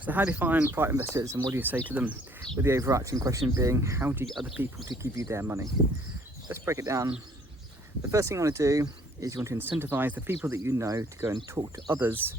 So how do you find private investors, and what do you say to them, with the overarching question being, how do you get other people to give you their money? Let's break it down. The first thing you want to do is you want to incentivize the people that you know to go and talk to others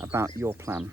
about your plan.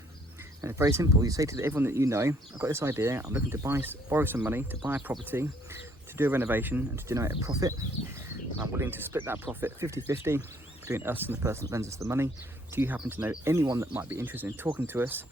And it's very simple. You say to everyone that you know, I've got this idea, I'm looking to borrow some money to buy a property, to do a renovation and to generate a profit. And I'm willing to split that profit 50-50 between us and the person that lends us the money. Do you happen to know anyone that might be interested in talking to us?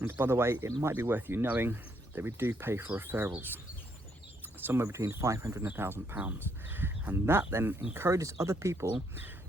And by the way, it might be worth you knowing that we do pay for referrals, somewhere between £500 and £1,000. And that then encourages other people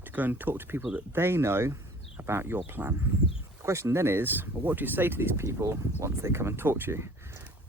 to go and talk to people that they know about your plan. The question then is, well, what do you say to these people once they come and talk to you?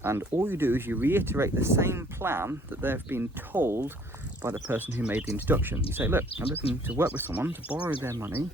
And all you do is you reiterate the same plan that they've been told by the person who made the introduction. You say, look, I'm looking to work with someone to borrow their money,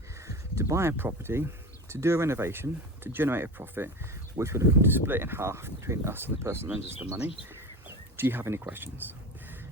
to buy a property, to do a renovation, to generate a profit, which we're looking to split in half between us and the person that lends us the money. Do you have any questions?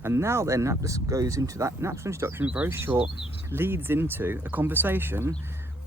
And now then, that just goes into that natural introduction, very short, leads into a conversation,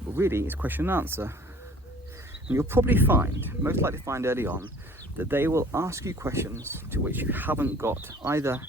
but really it's question and answer. And you'll probably find, most likely find early on, that they will ask you questions to which you haven't got either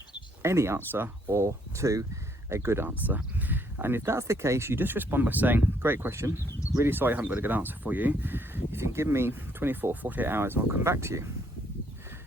any answer or two, a good answer. And if that's the case, you just respond by saying, great question, really sorry I haven't got a good answer for you. If you can give me 24, 48 hours, I'll come back to you.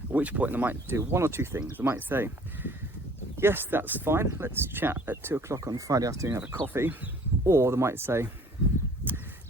At which point they might do one or two things. They might say, yes, that's fine, let's chat at 2 o'clock on Friday afternoon, have a coffee. Or they might say,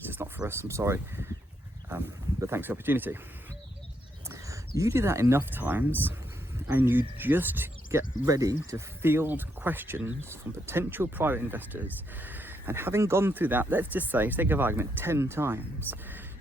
this is not for us, I'm sorry, but thanks for the opportunity. You do that enough times and you just get ready to field questions from potential private investors. And having gone through that, let's just say, sake of argument, 10 times,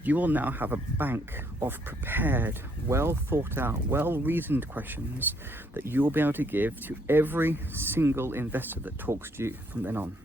you will now have a bank of prepared, well thought out, well reasoned questions that you will be able to give to every single investor that talks to you from then on.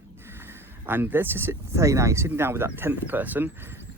And let's just say now you're sitting down with that 10th person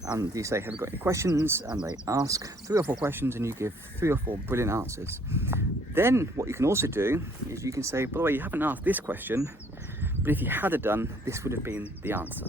and you say, have you got any questions? And they ask 3 or 4 questions and you give 3 or 4 brilliant answers. Then what you can also do is you can say, by the way, you haven't asked this question, but if you had it done, this would have been the answer.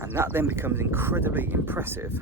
And that then becomes incredibly impressive.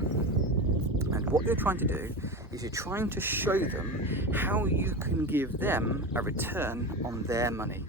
And what you're trying to do is you're trying to show them how you can give them a return on their money.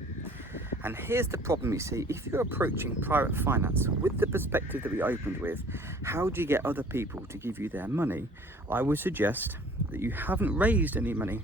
And here's the problem, you see, if you're approaching private finance with the perspective that we opened with, how do you get other people to give you their money? I would suggest that you haven't raised any money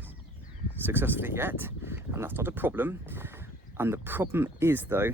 successfully yet, and that's not a problem. And the problem is though,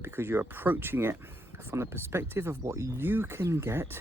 because you're approaching it from the perspective of what you can get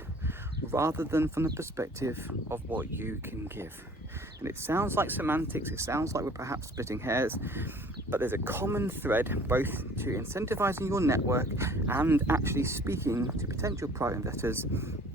rather than from the perspective of what you can give. And it sounds like semantics, it sounds like we're perhaps splitting hairs, but there's a common thread both to incentivizing your network and actually speaking to potential private investors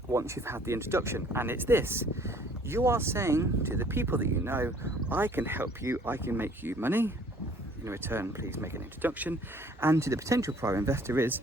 once you've had the introduction. And it's this: you are saying to the people that you know, I can help you, I can make you money. In return, please make an introduction. And to the potential private investor is,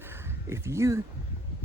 if you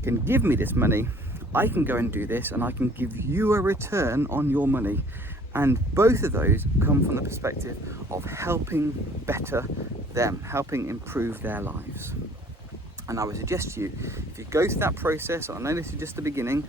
can give me this money, I can go and do this and I can give you a return on your money. And both of those come from the perspective of helping better them, helping improve their lives. And I would suggest to you, if you go through that process, I know this is just the beginning,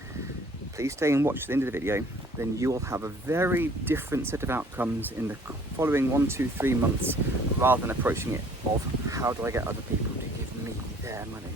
please stay and watch to the end of the video, then you will have a very different set of outcomes in the following 1, 2, 3 months, rather than approaching it of how do I get other people to give me their money.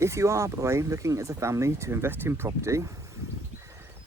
If you are, by the way, looking as a family to invest in property,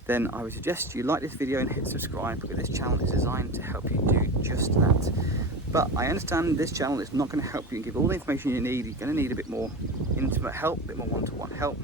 then I would suggest you like this video and hit subscribe, because this channel is designed to help you do just that. But I understand this channel is not going to help you and give all the information you need. You're going to need a bit more intimate help, a bit more one-to-one help.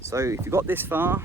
So if you got this far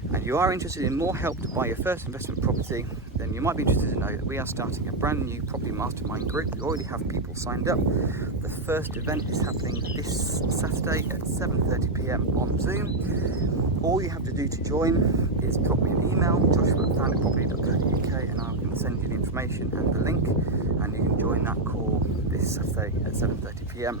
and you are interested in more help to buy your first investment property, then you might be interested to know that we are starting a brand new property mastermind group. We already have people signed up. The first event is happening this Saturday at 7:30 p.m. on Zoom. All you have to do to join is drop me an email, joshua@founderproperty.co.uk, and I can send you the information and the link, and you can join that call this Saturday at 7:30 p.m.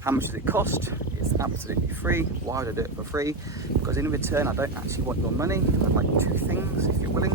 How much does it cost? It's absolutely free. Why would I do it for free? Because in return, I don't actually want your money. I'd like 2 things, if you're willing,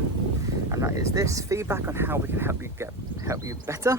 and that is this: feedback on how we can help you better,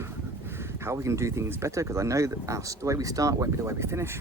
how we can do things better, because I know that the way we start won't be the way we finish.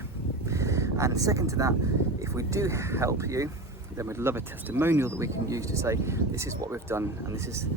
And second to that, if we do help you, then we'd love a testimonial that we can use to say, this is what we've done and this is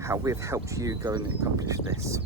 how we've helped you go and accomplish this.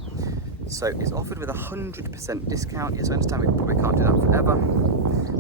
So it's offered with 100% discount. Yes, I understand we probably can't do that forever.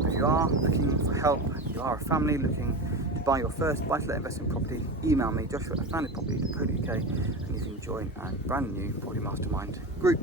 But if you are looking for help, if you are a family looking to buy your first buy-to-let investment property, email me, joshua@foundedproperty.co.uk, and you can join our brand new Property Mastermind group.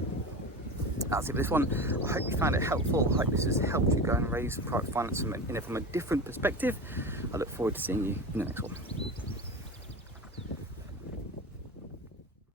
That's it for this one. I hope you found it helpful. I hope this has helped you go and raise private finance from a different perspective. I look forward to seeing you in the next one.